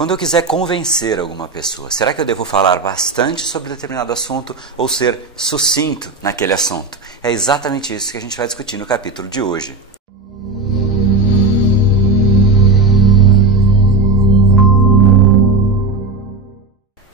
Quando eu quiser convencer alguma pessoa, será que eu devo falar bastante sobre determinado assunto ou ser sucinto naquele assunto? É exatamente isso que a gente vai discutir no capítulo de hoje.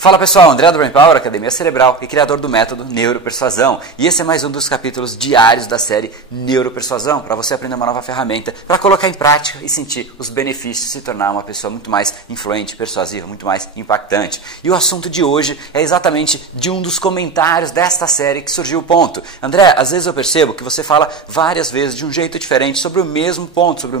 Fala pessoal, André do Brain Power, Academia Cerebral e criador do método Neuropersuasão. E esse é mais um dos capítulos diários da série Neuropersuasão, para você aprender uma nova ferramenta, para colocar em prática e sentir os benefícios de se tornar uma pessoa muito mais influente, persuasiva, muito mais impactante. E o assunto de hoje é exatamente de um dos comentários desta série que surgiu o ponto. André, às vezes eu percebo que você fala várias vezes de um jeito diferente sobre o mesmo ponto, sobre o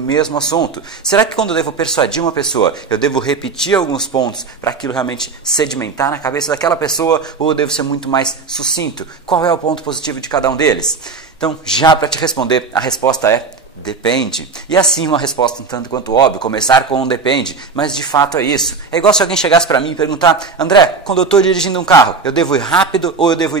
mesmo assunto. Será que quando eu devo persuadir uma pessoa, eu devo repetir alguns pontos para aquilo realmente sedimentar na cabeça daquela pessoa, ou eu devo ser muito mais sucinto? Qual é o ponto positivo de cada um deles? Então, já para te responder, a resposta é depende. E assim uma resposta um tanto quanto óbvia, começar com um depende, mas de fato é isso. É igual se alguém chegasse para mim e perguntar: André, quando eu estou dirigindo um carro, eu devo ir rápido ou eu devo ir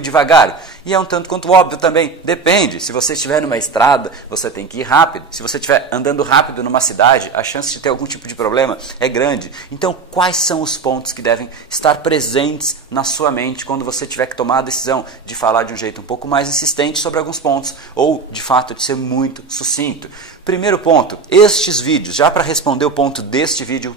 devagar? E é um tanto quanto óbvio também, depende. Se você estiver numa estrada, você tem que ir rápido. Se você estiver andando rápido numa cidade, a chance de ter algum tipo de problema é grande. Então, quais são os pontos que devem estar presentes na sua mente quando você tiver que tomar a decisão de falar de um jeito um pouco mais insistente sobre alguns pontos, ou de fato de ser muito sucinto? Primeiro ponto, estes vídeos, já para responder o ponto deste vídeo,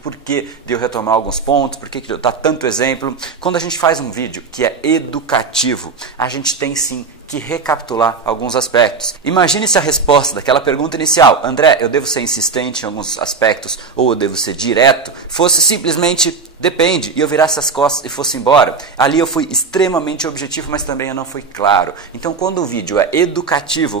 por que de eu retomar alguns pontos, por que eu dar tanto exemplo, quando a gente faz um vídeo que é educativo, a gente tem sim que recapitular alguns aspectos. Imagine se a resposta daquela pergunta inicial, André, eu devo ser insistente em alguns aspectos ou eu devo ser direto, fosse simplesmente depende, e eu virasse as costas e fosse embora. Ali eu fui extremamente objetivo, mas também eu não fui claro. Então, quando o vídeo é educativo,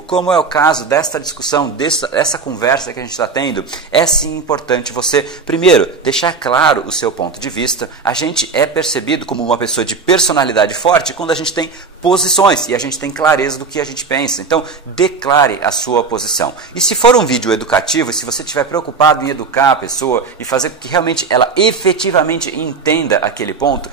como é o caso desta discussão, dessa conversa que a gente está tendo, é sim importante você, primeiro, deixar claro o seu ponto de vista. A gente é percebido como uma pessoa de personalidade forte quando a gente tem posições e a gente tem clareza do que a gente pensa. Então, declare a sua posição. E se for um vídeo educativo, e se você estiver preocupado em educar a pessoa e fazer com que realmente ela efetivamente entenda aquele ponto,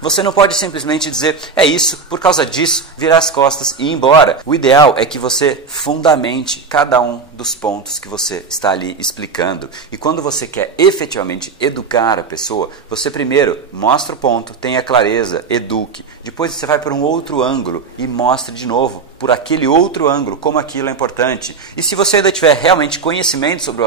você não pode simplesmente dizer, é isso, por causa disso, virar as costas e ir embora. O ideal é que você fundamente cada um dos pontos que você está ali explicando. E quando você quer efetivamente educar a pessoa, você primeiro mostra o ponto, tenha clareza, eduque. Depois você vai para um outro ângulo e mostre de novo por aquele outro ângulo, como aquilo é importante. E se você ainda tiver realmente conhecimento sobre o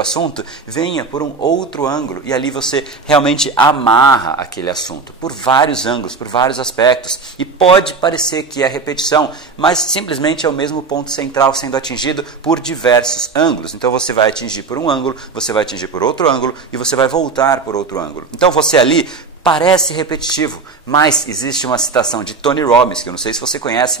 assunto, venha por um outro ângulo e ali você realmente amarra aquele assunto, por vários ângulos, por vários aspectos. E pode parecer que é repetição, mas simplesmente é o mesmo ponto central sendo atingido por diversos ângulos. Então você vai atingir por um ângulo, você vai atingir por outro ângulo e você vai voltar por outro ângulo. Então você ali parece repetitivo, mas existe uma citação de Tony Robbins, que eu não sei se você conhece,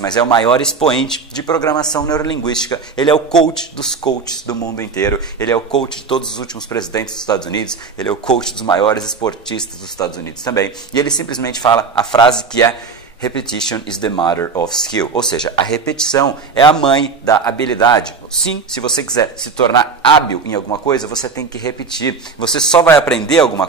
mas é o maior expoente de programação neurolinguística. Ele é o coach dos coaches do mundo inteiro, ele é o coach de todos os últimos presidentes dos Estados Unidos, ele é o coach dos maiores esportistas dos Estados Unidos também. E ele simplesmente fala a frase que é: Repetition is the mother of skill. Ou seja, a repetição é a mãe da habilidade. Sim, se você quiser se tornar hábil em alguma coisa, você tem que repetir. Você só vai aprender alguma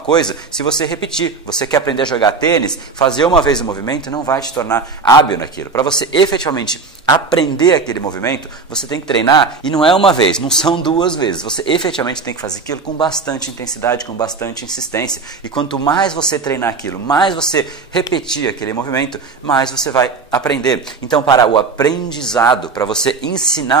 coisa se você repetir. Você quer aprender a jogar tênis, fazer uma vez o movimento não vai te tornar hábil naquilo. Para você efetivamente aprender aquele movimento, você tem que treinar, e não é uma vez, não são duas vezes. Você efetivamente tem que fazer aquilo com bastante intensidade, com bastante insistência. E quanto mais você treinar aquilo, mais você repetir aquele movimento, mais você vai aprender. Então, para o aprendizado, para você ensinar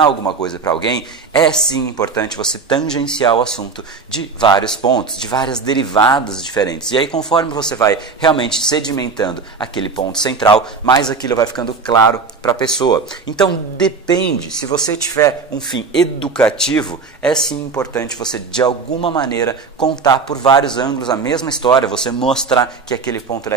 alguma coisa para alguém, é sim importante você tangenciar o assunto de vários pontos, de várias derivadas diferentes. E aí, conforme você vai realmente sedimentando aquele ponto central, mais aquilo vai ficando claro para a pessoa. Então, depende. Se você tiver um fim educativo, é sim importante você, de alguma maneira, contar por vários ângulos a mesma história, você mostrar que aquele ponto é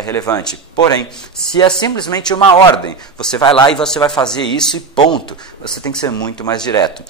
relevante. Porém, se é simplesmente uma ordem, você vai lá e você vai fazer isso e ponto. Você tem que ser muito mais direto.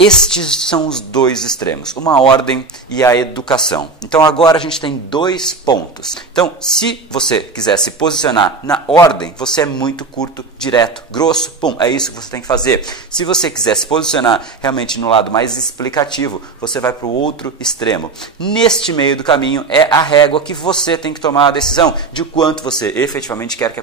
Estes são os dois extremos, uma ordem e a educação. Então agora a gente tem dois pontos. Então, se você quiser se posicionar na ordem, você é muito curto, direto, grosso, pum, é isso que você tem que fazer. Se você quiser se posicionar realmente no lado mais explicativo, você vai para o outro extremo. Neste meio do caminho é a régua que você tem que tomar a decisão de quanto você efetivamente quer que a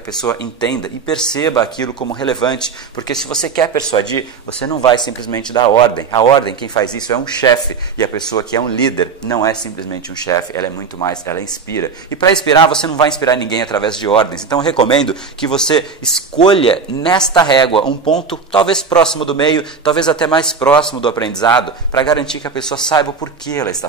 pessoa entenda e perceba aquilo como relevante. Porque se você quer persuadir, você não vai simplesmente dar ordem. A ordem, quem faz isso é um chefe, e a pessoa que é um líder não é simplesmente um chefe, ela é muito mais, ela inspira. E para inspirar, você não vai inspirar ninguém através de ordens. Então eu recomendo que você escolha nesta régua um ponto talvez próximo do meio, talvez até mais próximo do aprendizado, para garantir que a pessoa saiba o porquê ela está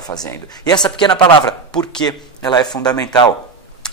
fazendo. E essa pequena palavra, porquê, ela é fundamental.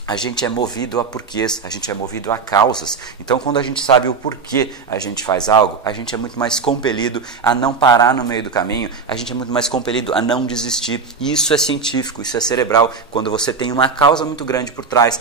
A gente é movido a porquês, a gente é movido a causas. Então, quando a gente sabe o porquê a gente faz algo, a gente é muito mais compelido a não parar no meio do caminho, a gente é muito mais compelido a não desistir. E isso é científico, isso é cerebral. Quando você tem uma causa muito grande por trás,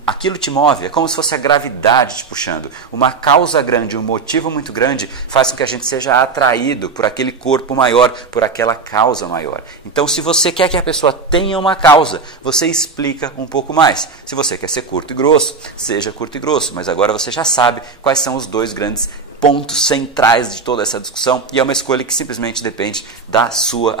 aquilo te move, é como se fosse a gravidade te puxando. Uma causa grande, um motivo muito grande, faz com que a gente seja atraído por aquele corpo maior, por aquela causa maior. Então, se você quer que a pessoa tenha uma causa, você explica um pouco mais. Se você quer ser curto e grosso, seja curto e grosso, mas agora você já sabe quais são os dois grandes pontos centrais de toda essa discussão, e é uma escolha que simplesmente depende da sua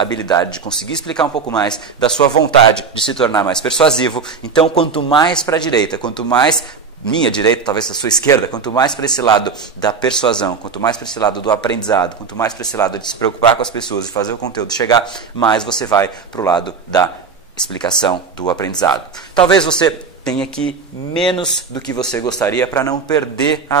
habilidade de conseguir explicar um pouco mais, da sua vontade de se tornar mais persuasivo. Então, quanto mais para a direita, quanto mais minha direita, talvez a sua esquerda, quanto mais para esse lado da persuasão, quanto mais para esse lado do aprendizado, quanto mais para esse lado de se preocupar com as pessoas e fazer o conteúdo chegar, mais você vai para o lado da explicação do aprendizado. Talvez você tenha aqui menos do que você gostaria para não perder a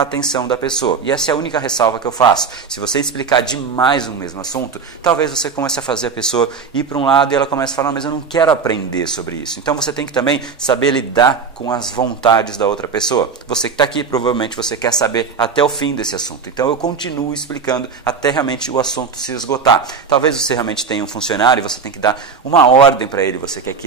atenção da pessoa. E essa é a única ressalva que eu faço. Se você explicar demais um mesmo assunto, talvez você comece a fazer a pessoa ir para um lado e ela comece a falar, mas eu não quero aprender sobre isso. Então você tem que também saber lidar com as vontades da outra pessoa. Você que está aqui, provavelmente você quer saber até o fim desse assunto. Então eu continuo explicando até realmente o assunto se esgotar. Talvez você realmente tenha um funcionário e você tem que dar uma ordem para ele, você quer que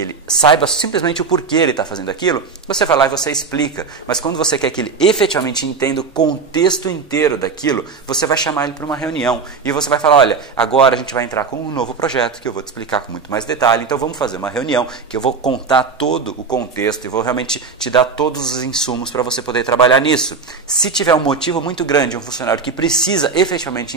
ele saiba simplesmente o porquê ele está fazendo aquilo, você vai lá e você explica. Mas quando você quer que ele efetivamente entenda o contexto inteiro daquilo, você vai chamar ele para uma reunião e você vai falar, olha, agora a gente vai entrar com um novo projeto que eu vou te explicar com muito mais detalhe, então vamos fazer uma reunião que eu vou contar todo o contexto e vou realmente te dar todos os insumos para você poder trabalhar nisso. Se tiver um motivo muito grande, um funcionário que precisa efetivamente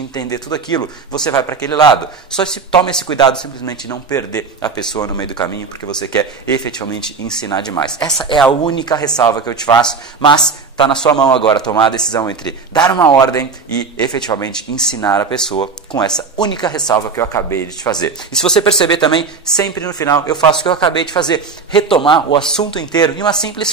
entender tudo aquilo, você vai para aquele lado. Só tome esse cuidado simplesmente de não perder a pessoa no meio do caminho, porque você quer efetivamente ensinar demais. Essa é a única ressalva que eu te faço, mas está na sua mão agora tomar a decisão entre dar uma ordem e efetivamente ensinar a pessoa com essa única ressalva que eu acabei de te fazer. E se você perceber também, sempre no final eu faço o que eu acabei de fazer, retomar o assunto inteiro em uma simples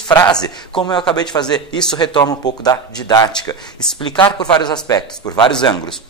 frase, como eu acabei de fazer. Isso retoma um pouco da didática. Explicar por vários aspectos, por vários ângulos,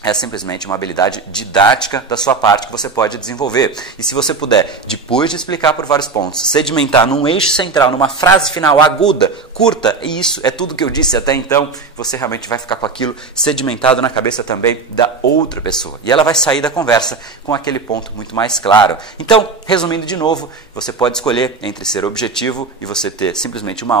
é simplesmente uma habilidade didática da sua parte que você pode desenvolver. E se você puder, depois de explicar por vários pontos, sedimentar num eixo central, numa frase final aguda, curta, e isso é tudo que eu disse até então, você realmente vai ficar com aquilo sedimentado na cabeça também da outra pessoa. E ela vai sair da conversa com aquele ponto muito mais claro. Então, resumindo de novo, você pode escolher entre ser objetivo e você ter simplesmente uma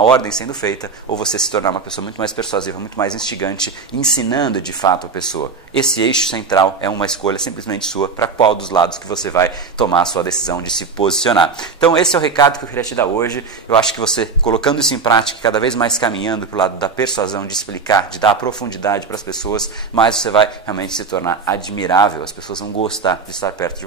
ordem sendo feita, ou você se tornar uma pessoa muito mais persuasiva, muito mais instigante, ensinando de fato a pessoa. Esse eixo central é uma escolha simplesmente sua para qual dos lados que você vai tomar a sua decisão de se posicionar. Então esse é o recado que eu queria te dar hoje. Eu acho que você, colocando isso em prática, cada vez mais caminhando para o lado da persuasão, de explicar, de dar profundidade para as pessoas, mais você vai realmente se tornar admirável. As pessoas vão gostar de estar perto de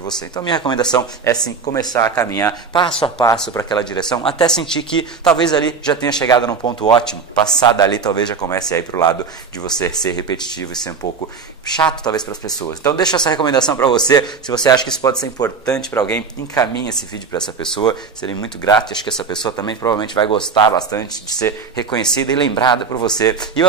você. Então minha recomendação é sim começar a caminhar passo a passo para aquela direção, até sentir que talvez ali já tenha chegado num ponto ótimo. Passar dali talvez já comece a ir para o lado de você ser repetitivo e ser um pouco chato talvez para as pessoas. Então deixa essa recomendação para você. Se você acha que isso pode ser importante para alguém, encaminhe esse vídeo para essa pessoa. Serei muito grato e acho que essa pessoa também provavelmente vai gostar bastante de ser reconhecida e lembrada por você. E eu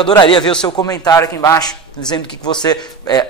adoraria ver o seu comentário aqui embaixo, dizendo o que você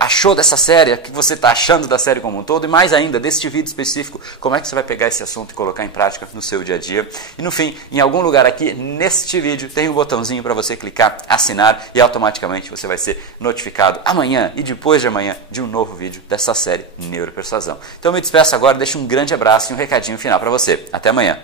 achou dessa série, o que você está achando da série como um todo, e mais ainda, deste vídeo específico, como é que você vai pegar esse assunto e colocar em prática no seu dia a dia. E no fim, em algum lugar aqui, neste vídeo, tem um botãozinho para você clicar, assinar, e automaticamente você vai ser notificado amanhã e depois de amanhã de um novo vídeo dessa série Neuropersuasão. Então eu me despeço agora, deixo um grande abraço e um recadinho final para você. Até amanhã!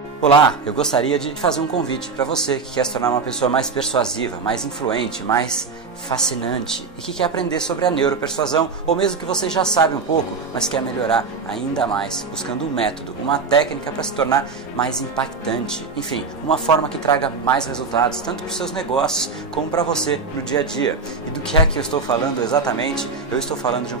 Olá, eu gostaria de fazer um convite para você que quer se tornar uma pessoa mais persuasiva, mais influente, mais fascinante e que quer aprender sobre a neuropersuasão, ou mesmo que você já sabe um pouco, mas quer melhorar ainda mais, buscando um método, uma técnica para se tornar mais impactante. Enfim, uma forma que traga mais resultados, tanto para os seus negócios como para você no dia a dia. E do que é que eu estou falando exatamente? Eu estou falando de um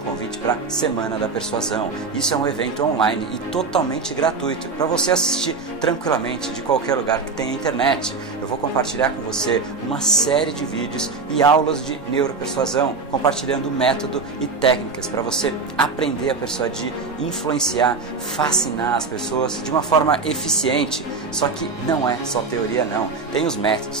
convite para a Semana da Persuasão. Isso é um evento online e totalmente gratuito para você assistir tranquilamente tranquilamente de qualquer lugar que tenha internet. Eu vou compartilhar com você uma série de vídeos e aulas de neuropersuasão, compartilhando método e técnicas para você aprender a persuadir, influenciar, fascinar as pessoas de uma forma eficiente. Só que não é só teoria não, tem os métodos,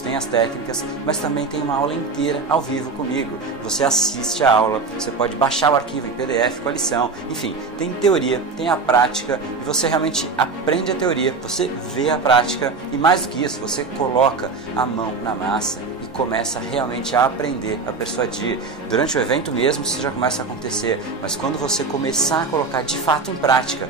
tem as técnicas, mas também tem uma aula inteira ao vivo comigo. Você assiste a aula, você pode baixar o arquivo em PDF com a lição, enfim, tem teoria, tem a prática e você realmente aprende a teoria, você vê a prática e mais do que isso, você coloca a mão na massa e começa realmente a aprender a persuadir. Durante o evento mesmo isso já começa a acontecer, mas quando você começar a colocar de fato em prática,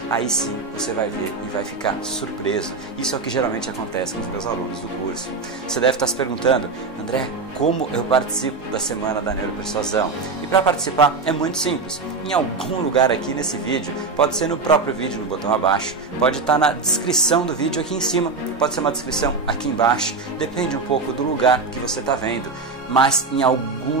aí sim você vai ver e vai ficar surpreso. Isso é o que geralmente acontece com os meus alunos do curso. Você deve estar se perguntando, André, como eu participo da Semana da Neuropersuasão? E para participar é muito simples. Em algum lugar aqui nesse vídeo, pode ser no próprio vídeo, no botão abaixo, pode estar na descrição do vídeo aqui em cima, pode ser uma descrição aqui embaixo, depende um pouco do lugar que você está vendo. Mas em algum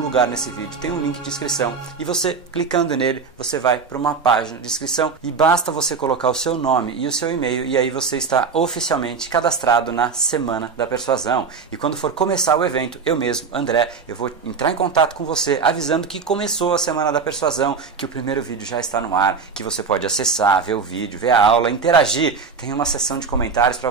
lugar nesse vídeo tem um link de inscrição e você clicando nele, você vai para uma página de inscrição e basta você colocar o seu nome e o seu e-mail e aí você está oficialmente cadastrado na Semana da Persuasão. E quando for começar o evento, eu mesmo, André, eu vou entrar em contato com você avisando que começou a Semana da Persuasão, que o primeiro vídeo já está no ar, que você pode acessar, ver o vídeo, ver a aula, interagir. Tem uma seção de comentários para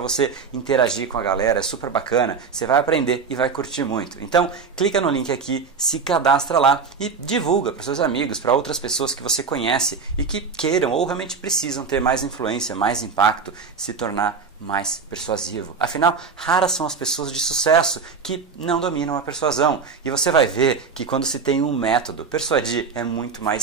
você interagir com a galera, é super bacana, você vai aprender e vai curtir muito. Então, clica no link aqui, se cadastra lá e divulga para seus amigos, para outras pessoas que você conhece e que queiram ou realmente precisam ter mais influência, mais impacto, se tornar mais persuasivo. Afinal, raras são as pessoas de sucesso que não dominam a persuasão. E você vai ver que quando se tem um método, persuadir é muito mais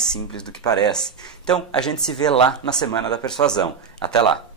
simples do que parece. Então, a gente se vê lá na Semana da Persuasão. Até lá!